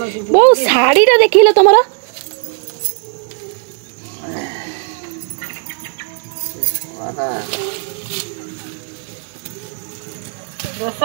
बहुत शाढ़ीटा देखिले तुम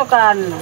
कौन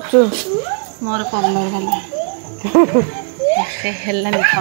कर मोर कलर गला से हेला मिठा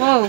वो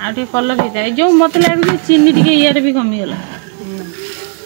आटे कलर होता है जो मत लगे चीनी टी यार भी कमीगला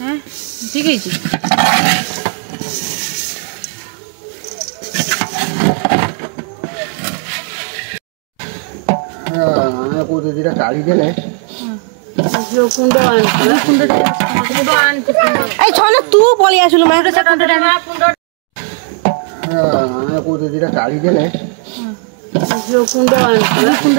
हाँ ठीक है तू पलि आसलु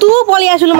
तू पलि आसलु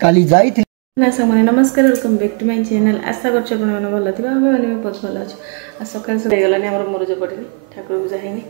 काली जाई नमस्कार welcome back to my channel आशा करछ आपण मन भल थिबा हम माने बहुत भल अछि आ सकाळ से गलानी हमर मुरुज पडली ठाकुर पूजा हेनी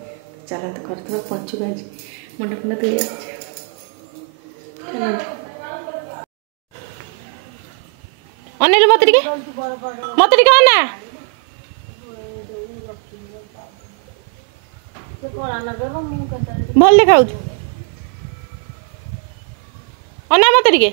चला तो करथबा पंचु गांजी मंडा फंडा तो ये अनिल मतरी के ना भल देखा अना मतरी के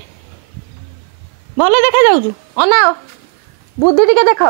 भल देखा जाऊँ अना बुद्धि टिके देख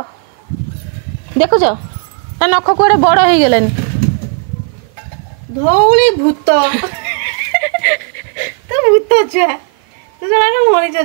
देखुच ता नख कुआडे बड़ हो गलानी धौली भूत तो भूत छुआ तो जरा मनीष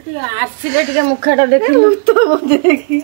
छुआ आसले टिके मुखाटा देखि भूत बोधे देखी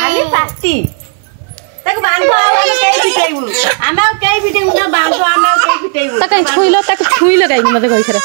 खाली पाटी ताको बांधो आमे कई पिटेबु आमे कई पिटेबु ना बांधो आमे कई पिटेबु ताके छुइलो काई मते कहि छरा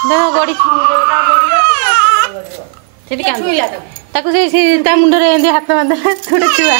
देखो गड़ी सेठी कान छुइला ताको से ता मुंडरे एंदी हाथ बांधला थोड़े छुआ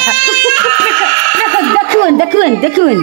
देखुन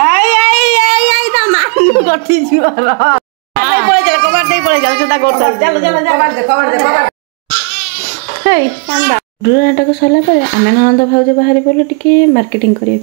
आई ता मान गठी छुआ रे पळे जा कबार दे पळे जा छोटा गोट चलो कबार दे हे कांदा नाटक सरला पर आम ननंद भाउज बाहरी पड़े टी मार्केटिंग करने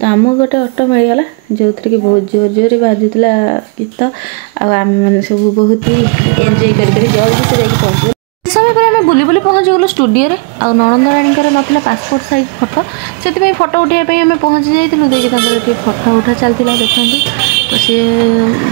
तो आम गोटे ऑटो मिलगला जो थी कि बहुत जोर जोर बाजुला गीत आम मैंने सब बहुत ही एंजॉय कर जल्दी से जाकर पहुँच समय पर आम बुली बुली पहुँच गलु स्टूडियो रे आ ननंद राणी ना पासपोर्ट साइज फोटो से फोटो उठाई आम पहुँची जाइलु देखिए फोटो उठा चलता देखते तो सी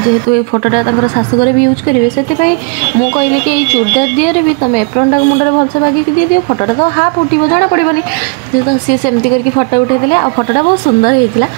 जेहेतु ये फोटोटा शाशुघर भी यूज करेंगे से मुझे कहली कि चूड़दार दिए भी तुम एप्रोन टाक मुंडे भलसे बागिक दे दियो फोटोटा तो हाफ उठो जना पड़ोनी जेहेतु सी सेमती करके फोटो उठे आ फोटोटा बहुत सुंदर होता है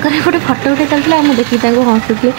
गोटे फोटो उठे चलता मुझे देखी हसुली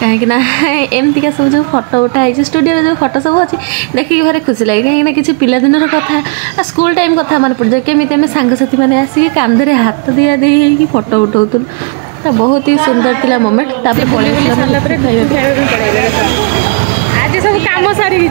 कहीं एमतीका सब जो फोटो उठाई स्टूडियो जो फोटो सब अच्छी देखिए भारी खुशी लगे कहीं किसी पिलादिन कथा स्कूल टाइम कथा मन पड़े केमी आम सांगसाथी मैंने आसिक कांधे हाथ दिया दे फोटो उठाऊल तो बहुत ही सुंदर थिला मोमेंट तापर पळे सारला पर आज सब काम सारी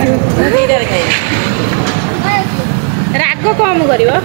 राग कम करिवो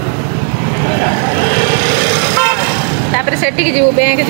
तापर सेठी जीव बैंक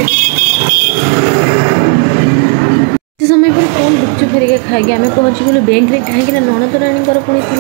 समय पर कौन गुपचुप फेरिके खाई आम पहुँची गलु बैंक रे कहीं ननद राणी पुणी थी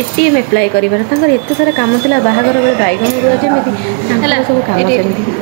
एटीएम एप्लाय कर एत सारा कम था बाहागर बेले बैगन रुआ जमी सब कम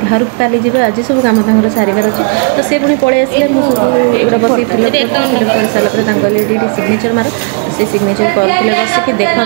घर काली जी आज सब कम सारे अच्छे तो सी पुणी पलि आसे मुझे बस कर सारापर सिग्नेचर मार से सिग्नेचर करते बसिक देखते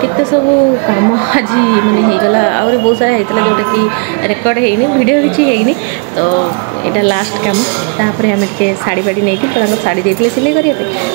केते सब कम आज मानने होगला आहरी बहुत सारा होता जोटा कि रेकर्ड होनी वीडियो किसी तो यहाँ लास्ट कम तापर आम शाढ़ी फाड़ी नहीं शाढ़ी देते सिलाई करने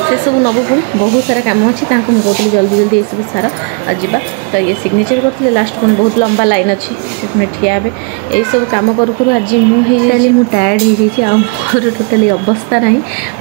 से सब नबू पुणी बहुत सारा कम अच्छी कहती जल्दी जल्दी ये सब सारा आजा तो ये सिग्नेचर करते लास्ट पुणी बहुत लंबा लाइन अच्छी से पुणी ठिया हे यही सब कम करूँ आज मुझे टायर्ड हो जाइए मोर टोटाली अवस्था ना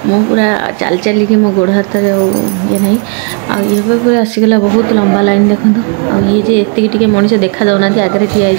मु पूरा चल चल कि मो गोड़ हाथ ये ना ये पूरा आसीगला बहुत लंबा लाइन देखो ये जे एति मनीष देखा जाऊना आगे ठिया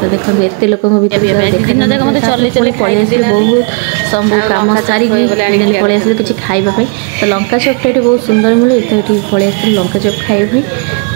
तो देखो एत लोक मत चल चल बहुत सब काम सारी पलि आस किसी खावाई तो लंका चपटा ये बहुत सुंदर मिले तो ये पलि आस लंका चप खाई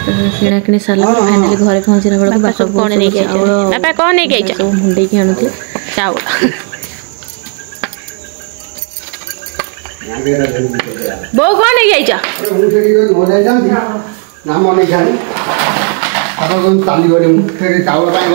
किणा कि सारा फाइनाली घरे पहुँचला बेलू बापा कौन नहीं सब मुंडे आणुते चाउल बो कौन नहीं जाइचा ना मन जानी अब कोन ताली गरे फेरि चाउल पाए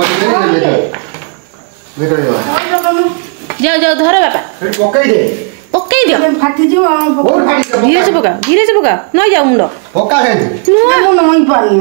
गरे जाओ जाओ धर बापा फेरि पकाई दियो फाटी जो और फाटी दे धीरे से पका न जाओ मुंड पका दे नुआ न मई पानी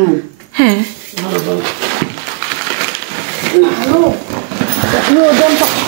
हैं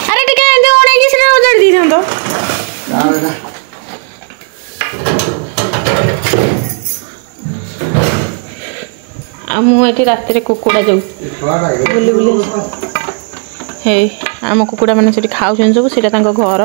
अरे टिके एंदे ओणे कि सिने उजड़ दी थन तो मुझे रात कुकुड़ा जाऊ बुली बुली हे आम कुकुड़ा मैंने से खाऊ सब से घर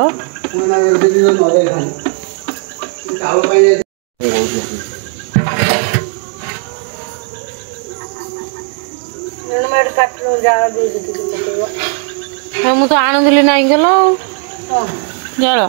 मु तो आणुली ना गल जाल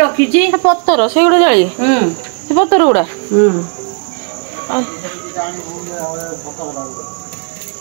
रखी पतर से गुड़ा जाली पतर गुड़ा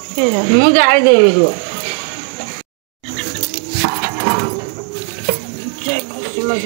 मु जाई देबी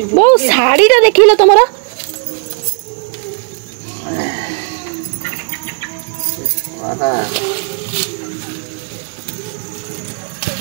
बहुत शाड़ी टा देखिल तुमरा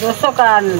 दस कान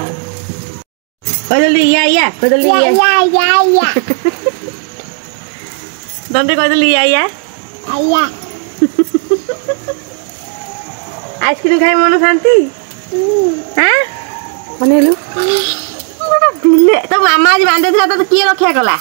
कहली या कहली या दंडे कहली या आइसक्रीम खाई मन शांति हाँ बनैलु तो मामा आज बांधे था तो किए रक्षा कला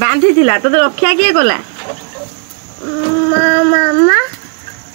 बांधी थिला तो रक्षा किए कला मामा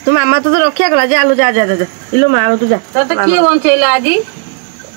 तू मामा तो रक्षा कला जा लो जा जा जा इलो मारो तू जा तो किए बंचैला आज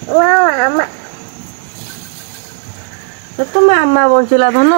मामा तो मामा बंचैला धन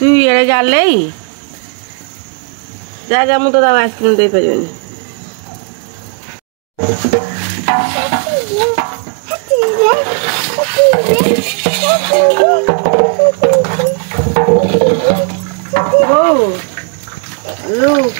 तू ये जा ले जा जा मु तो आइसक्रीम दे परिबनी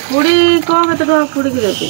खुड़ी कौन कहते तो खुड़ी की रहती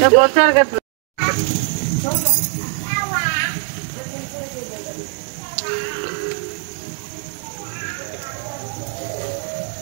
तो बचार के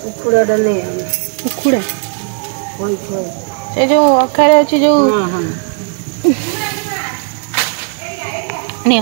उखुड़ा नहीं उखुड़ा से जो अखारे अच्छी जो नहीं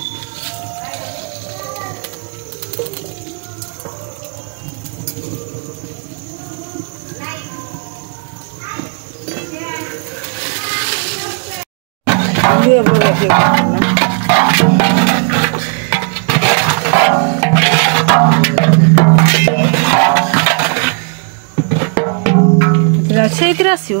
आसो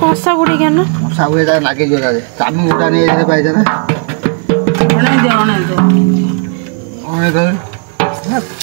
कसा बुड़ी क्या ना सब लगे जो चामी गोटा नहीं पाई ना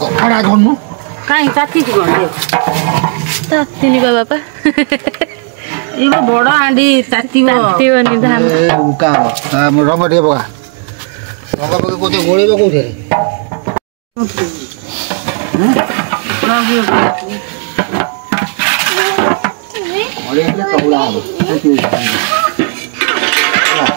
कपड़ा धरनु कहीं ताती ताती बापा ये बड़ हांडी तातीबनी धान रंग टे पका रंग पके कोते गोळेबो कोथे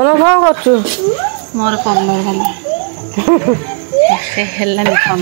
कौन कर मोर कलर खाली से हेलानी कम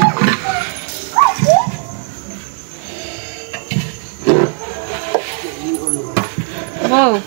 वाओ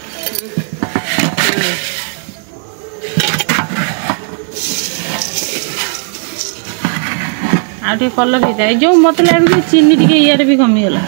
आटे कलर होता है जो मत लगे चीनी टी यार भी कमी गला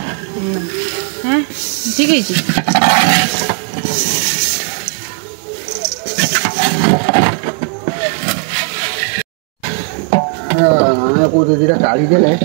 हाँ ठीक है को दीटा काढ़ी देले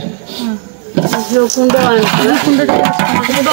କୁଣ୍ଡ ଆଣିଛି କୁଣ୍ଡ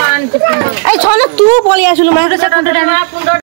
ଆଣିଛି ଏ ଛନେ ତୁ ପଳେଇ ଆସିଲୁ ମା